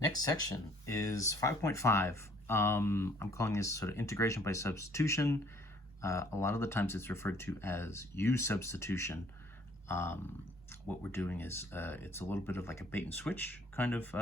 Next section is 5.5. I'm calling this sort of integration by substitution. A lot of the times it's referred to as U-Substitution. What we're doing is it's a little bit of like a bait and switch kind of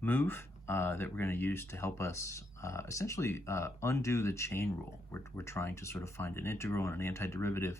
move that we're going to use to help us essentially undo the chain rule. We're trying to sort of find an integral and an antiderivative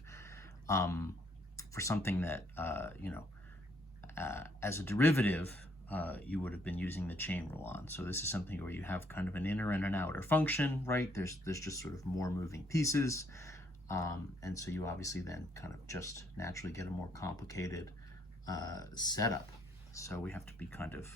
for something that, as a derivative, you would have been using the chain rule on. So this is something where you have kind of an inner and an outer function, right? There's just sort of more moving pieces. And so you obviously then kind of just naturally get a more complicated setup. So we have to be kind of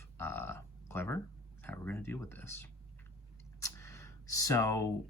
clever how we're going to deal with this. So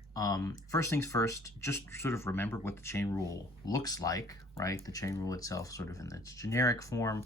first things first, just sort of remember what the chain rule looks like, right? The chain rule itself sort of in its generic form.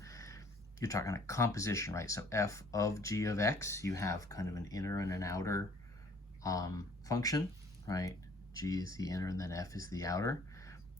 You're talking a composition, right? So f of g of x, you have kind of an inner and an outer function, right? G is the inner and then f is the outer.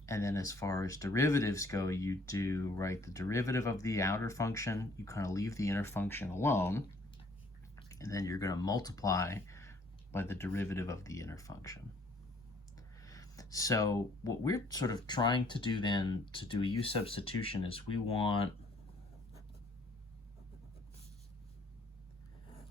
And then as far as derivatives go, you do, right, the derivative of the outer function, you kind of leave the inner function alone, and then you're going to multiply by the derivative of the inner function. So what we're sort of trying to do then to do a U-substitution is we want,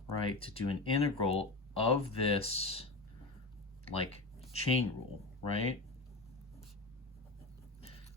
right, to do an integral of this like chain rule, right?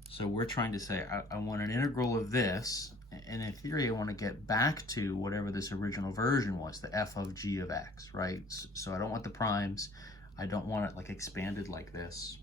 So we're trying to say, I want an integral of this, and in theory, I want to get back to whatever this original version was, the f of g of x, right? So I don't want the primes. I don't want it like expanded like this.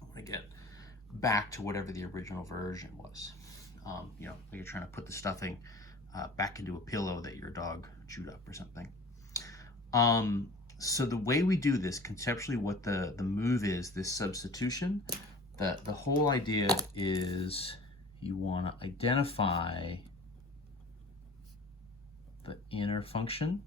I want to get back to whatever the original version was. Like you're trying to put the stuffing back into a pillow that your dog chewed up or something. So the way we do this, conceptually what the move is, this substitution, the whole idea is you want to identify the inner function,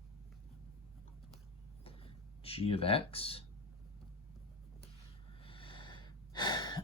g of x,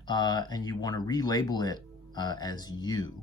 and you want to relabel it as u.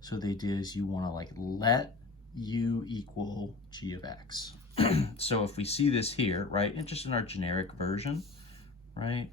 So the idea is you want to like let u equal g of x. So if we see this here, right, and just in our generic version, right,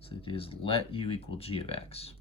so it is let u equal g of x.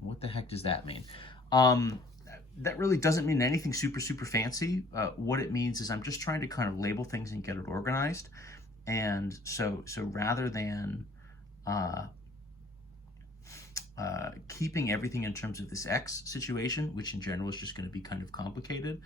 What the heck does that mean? That really doesn't mean anything super fancy. What it means is I'm just trying to kind of label things and get it organized. And so rather than keeping everything in terms of this x situation, which in general is just going to be kind of complicated,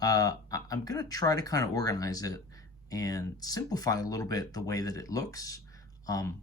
I'm going to try to kind of organize it and simplify a little bit the way that it looks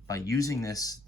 by using this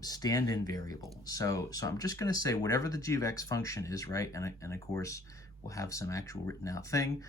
stand-in variable. So I'm just going to say whatever the g of x function is, right? And of course, we'll have some actual written out thing.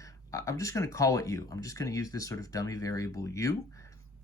I'm just going to call it u. I'm just going to use this sort of dummy variable u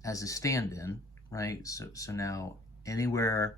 as a stand-in, right? So now anywhere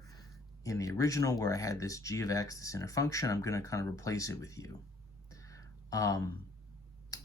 in the original where I had this g of x, this inner function, I'm going to kind of replace it with u.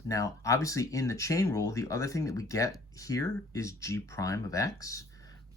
Now, obviously in the chain rule, the other thing that we get here is g prime of x,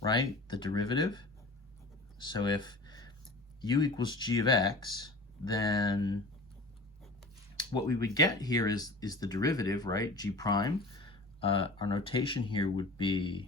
right? The derivative. So if u equals g of x, then what we would get here is the derivative, right? G prime. Our notation here would be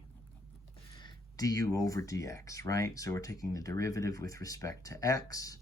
du over dx, right? So we're taking the derivative with respect to x.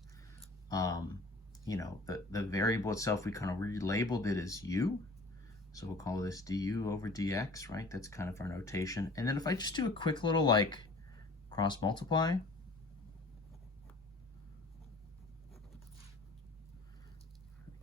The variable itself, we kind of relabeled it as u. So we'll call this du over dx, right? That's kind of our notation. And then if I just do a quick little like cross multiply,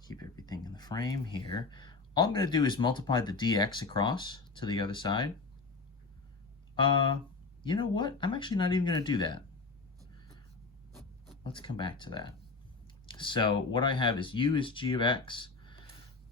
keep everything in the frame here. All I'm going to do is multiply the dx across to the other side. You know what? I'm actually not even going to do that. Let's come back to that. So what I have is u is g of x,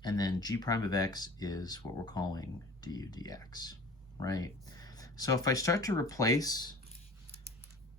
and then g prime of x is what we're calling du dx, right? So if I start to replace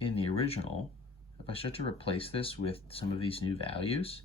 in the original, if I start to replace this with some of these new values,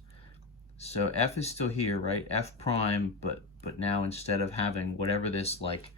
so f is still here, right? F prime, but now instead of having whatever this like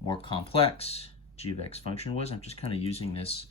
more complex g of x function was, I'm just kind of using this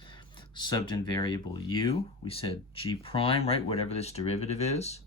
subbed in variable u. We said g prime, right? Whatever this derivative is,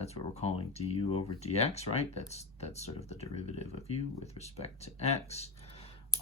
That's what we're calling du over dx, right? That's sort of the derivative of u with respect to x.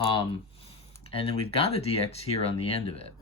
And then we've got a dx here on the end of it.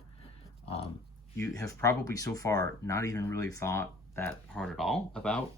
You have probably so far not even really thought that hard at all about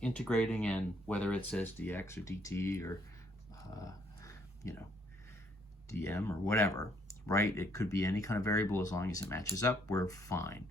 integrating, and whether it says dx or dt or dm or whatever, right? It could be any kind of variable as long as it matches up, we're fine.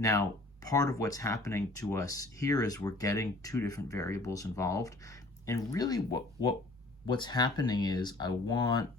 Now, part of what's happening to us here is we're getting two different variables involved, and really what's happening is I want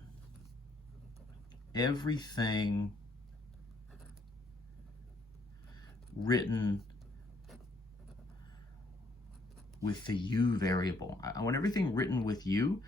everything written with the u variable. I want everything written with u.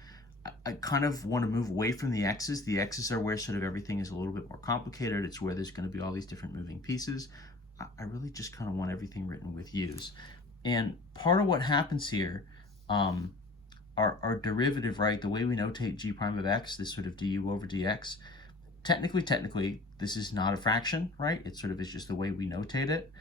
I kind of want to move away from the x's. The x's are where sort of everything is a little bit more complicated. It's where there's going to be all these different moving pieces. I really just kind of want everything written with u's. And part of what happens here, our derivative, right, the way we notate g prime of x, this sort of du over dx, technically, this is not a fraction, right? It sort of is just the way we notate it.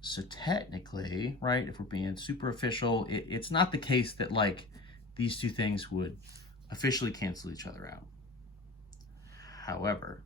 So technically, right, if we're being super official, it's not the case that like these two things would officially cancel each other out. However,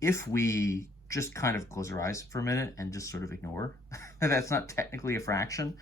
if we just kind of close our eyes for a minute and just sort of ignore that that's not technically a fraction,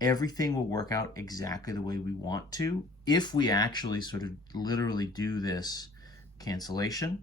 everything will work out exactly the way we want to if we actually sort of literally do this cancellation.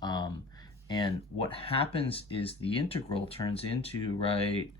And what happens is the integral turns into, right,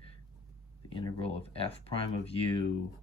the integral of f prime of u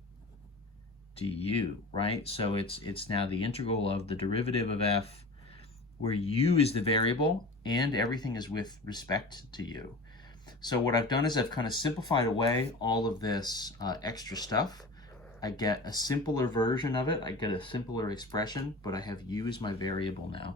du, right? So it's now the integral of the derivative of f, where u is the variable and everything is with respect to u. So what I've done is I've kind of simplified away all of this extra stuff. I get a simpler version of it. I get a simpler expression, but I have u as my variable now.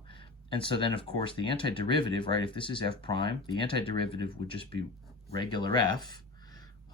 And so then, of course, the antiderivative, right, if this is f prime, the antiderivative would just be regular f,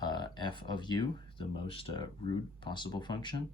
f of u, the most rude possible function,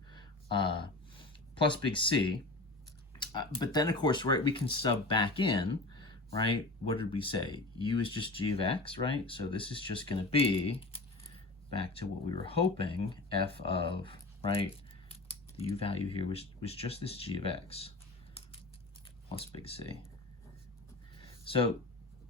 plus big C. But then, of course, right, we can sub back in, right? What did we say? U is just g of x, right? So this is just going to be, back to what we were hoping, f of, right, the u value here was just this g of x plus big C. So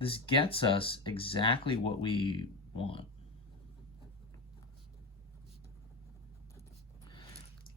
this gets us exactly what we want.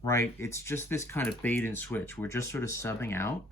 Right, it's just this kind of bait and switch. We're just sort of subbing out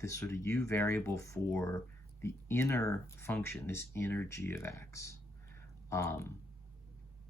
this sort of u variable for the inner function, this inner g of x.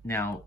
Now,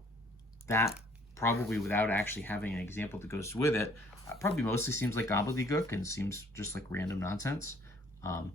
that probably, without actually having an example that goes with it, probably mostly seems like gobbledygook and seems just like random nonsense.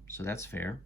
So that's fair.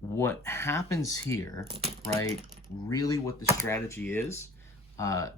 What happens here, right, really what the strategy is,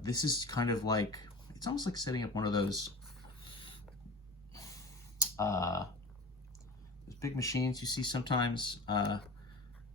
this is kind of like, it's almost like setting up one of those big machines you see sometimes,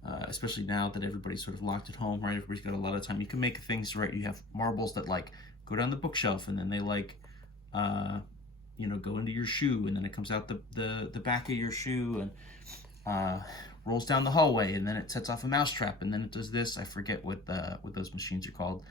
especially now that everybody's sort of locked at home, right? Everybody's got a lot of time. You can make things, right? You have marbles that like go down the bookshelf and then they like, go into your shoe, and then it comes out the back of your shoe and rolls down the hallway, and then it sets off a mousetrap, and then it does this. I forget what those machines are called,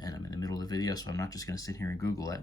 and I'm in the middle of the video, so I'm not just going to sit here and Google it.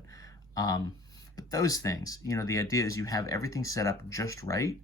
But those things, the idea is you have everything set up just right,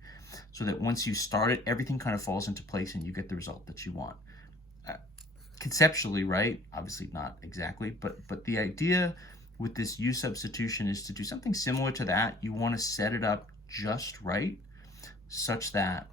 so that once you start it, everything kind of falls into place and you get the result that you want. Conceptually, right? Obviously not exactly, but the idea with this U substitution is to do something similar to that. You want to set it up just right, such that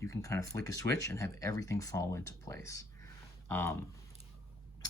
you can kind of flick a switch and have everything fall into place.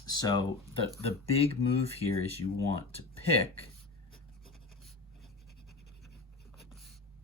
So the big move here is you want to pick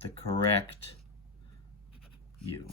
the correct U.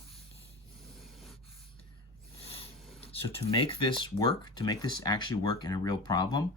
So to make this work, to make this actually work in a real problem,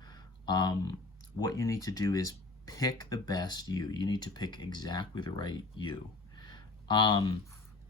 what you need to do is pick the best U. You need to pick exactly the right U.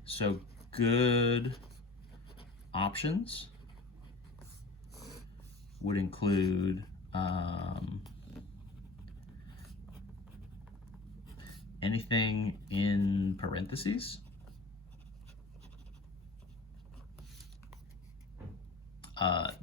So good options would include anything in parentheses.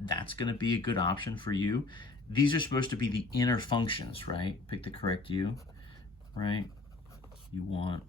that's going to be a good option for you. These are supposed to be the inner functions, right? Pick the correct U, right? You want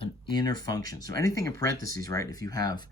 an inner function. So anything in parentheses, right? If you have,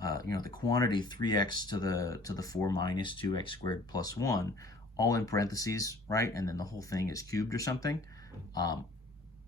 the quantity 3x to the 4 minus 2x squared plus 1, all in parentheses, right? And then the whole thing is cubed or something.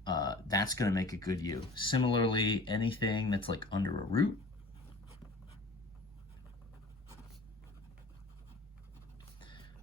That's going to make a good U. Similarly, anything that's like under a root,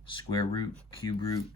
square root, cube root,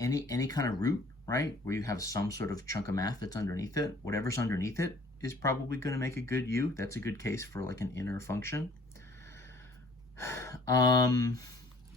any kind of root, right, where you have some sort of chunk of math that's underneath it, whatever's underneath it is probably going to make a good U. That's a good case for like an inner function.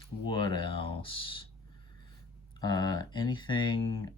What else? Anything,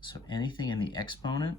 so anything in the exponent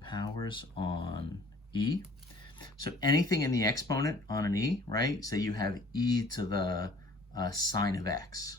powers on E. So anything in the exponent on an E, right? Say you have e to the sine of x,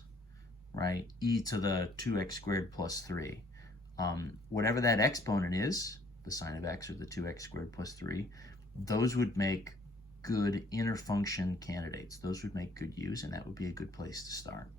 right? E to the 2x squared plus 3. Whatever that exponent is, the sine of x or the 2x squared plus 3, those would make good inner function candidates. Those would make good U's, and that would be a good place to start.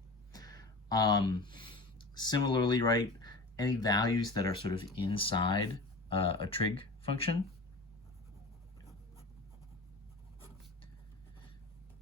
Similarly, right, any values that are sort of inside a trig function,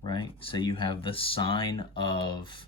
right? So you have the sine of,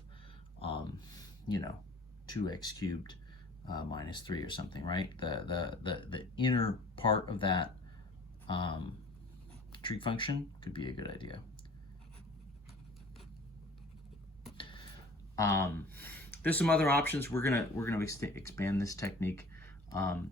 2x cubed minus 3 or something, right? The inner part of that trig function could be a good idea. There's some other options. We're gonna expand this technique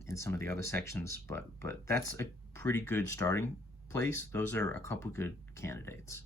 in some of the other sections, but that's a pretty good starting place. Those are a couple good candidates.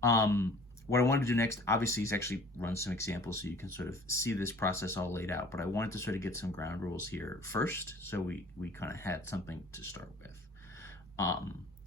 What I wanted to do next, obviously, is actually run some examples so you can sort of see this process all laid out. But I wanted to sort of get some ground rules here first, so we kind of had something to start with.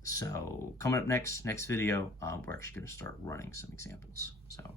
So coming up next video, we're actually going to start running some examples. So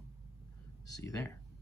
see you there.